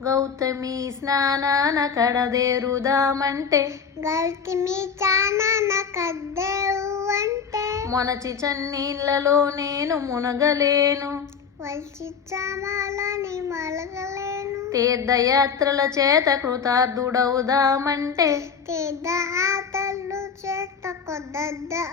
గౌతమి స్నానాన కడదేరుదామంటే గౌతమి చానాన కద్దేవు అంటే మొనచి చన్నీళ్ళలో నేను మునగలేను వల్చి చామాలని మలగలేను తీర్థయాత్రల చేత కృతార్థుడవుదామంటే తీర్థ ఆటలు చేత కొద్ద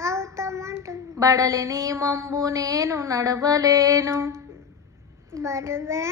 అవుతామంటు బడలిని మంబు నేను నడవలేను బరువే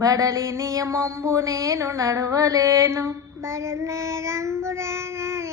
బడలి నియమంబు నేను నడవలేను బరువే రంబులేను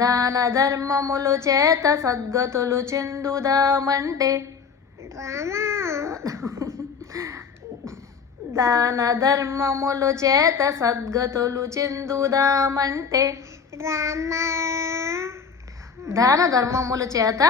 దాన ధర్మములు చేత సద్గతులు చెందుదామంటే రామా దాన ధర్మములు చేత సద్గతులు చెందుదామంటే రామ దాన ధర్మముల చేత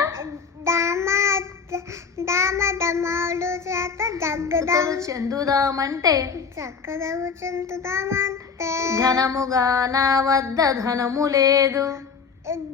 దమలు చేత సద్గతులు చెందుదామంటే చక్కదవు చెందుదామంటే ఘనముగా నా వద్ద ధనము లేదు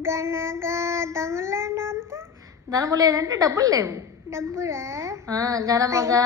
గనగా దములంత ధనము లేదంటే డబ్బులు లేవు డబ్బులా ఘనముగా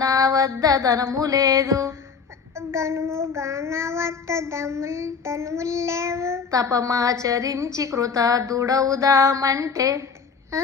నా వద్ద ధనము లేదు గనుముగా నా వద్ద ధనములు లేవు తపమాచరించి కృతార్థుడవుదామంటే ఆ?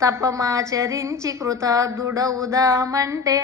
తపమాచరించి కృతార్థుడవుదామంటే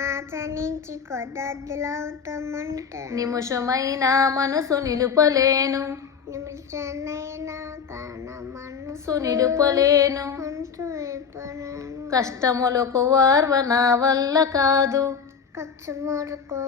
ఆచరించి కొద్దులవుతామంటే నిమిషమైన మనసు నిలుపలేను నిమిషనైనా కాన మనసు నిలుపలేను మనసు అయిపోయాను కష్టములకు వార్వ నా వల్ల కాదు కచ్చమురకు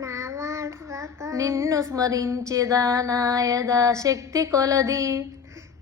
నా వాడక నిన్ను స్మరించేదా నా యథా శక్తి కొలది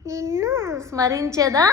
నిన్ను స్మరించదా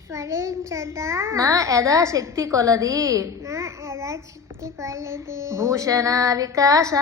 స్మరించదా నా యథాశక్తి కొలది నా ఎలా చిట్టి కొలిది భూషణ వికాస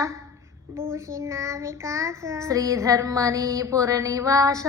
భూషణ వికాస శ్రీధర్మని పుర నివాస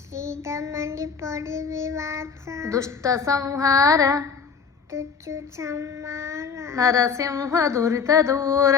శ్రీధమని పొడి వివాస దుష్ట సంహార తుచ్చు సమ్మాన నరసింహ దురిత దూర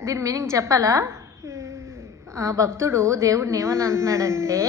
దీని మీనింగ్ చెప్పాలా ఆ భక్తుడు దేవుడిని ఏమని అంటున్నాడంటే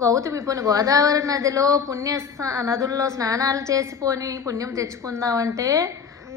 గౌతమి పోని గోదావరి నదిలో నదుల్లో స్నానాలు చేసిపోని పుణ్యం తెచ్చుకుందామంటే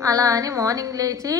అలా అని మార్నింగ్ లేచి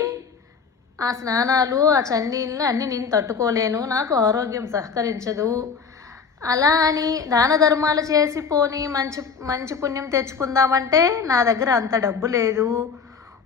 ఆ స్నానాలు ఆ చన్నీళ్ళు అన్నీ నేను తట్టుకోలేను నాకు ఆరోగ్యం సహకరించదు అలా అని దాన ధర్మాలు చేసిపోని మంచి మంచి పుణ్యం తెచ్చుకుందామంటే నా దగ్గర అంత డబ్బు లేదు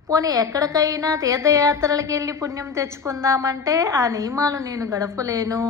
పోనీ ఎక్కడికైనా తీర్థయాత్రలకు వెళ్ళి పుణ్యం తెచ్చుకుందామంటే ఆ నియమాలు నేను గడపలేను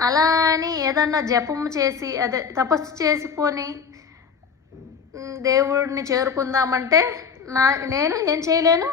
అలా అని ఏదన్నా జపం చేసి అదే తపస్సు చేసిపోని దేవుడిని చేరుకుందామంటే నేను ఏం చేయలేను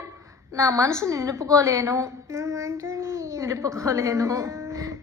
నా మనసుని నిలుపుకోలేను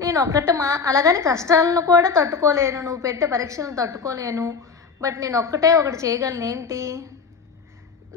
నేను అలాగని కష్టాలను కూడా తట్టుకోలేను నువ్వు పెట్టే పరీక్షలను తట్టుకోలేను బట్ నేను ఒకటి చేయగలను ఏంటి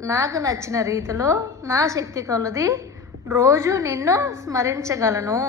నాకు నచ్చిన రీతిలో నా శక్తి కొలది రోజు నిన్ను స్మరించగలను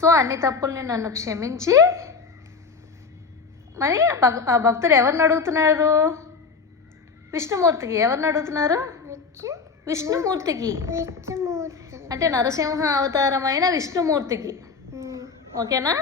సో అన్ని తప్పుల్ని నన్ను క్షమించి మరి ఆ భక్తుడు ఎవరిని అడుగుతున్నారు విష్ణుమూర్తికి ఎవరిని అడుగుతున్నారు విష్ణుమూర్తికి అంటే నరసింహ అవతారమైన విష్ణుమూర్తికి ఓకేనా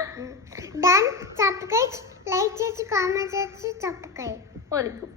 డన్ సబ్స్క్రైబ్ లైక్ చేసి కామెంట్ చేసి సబ్స్క్రైబ్ వెరీ గుడ్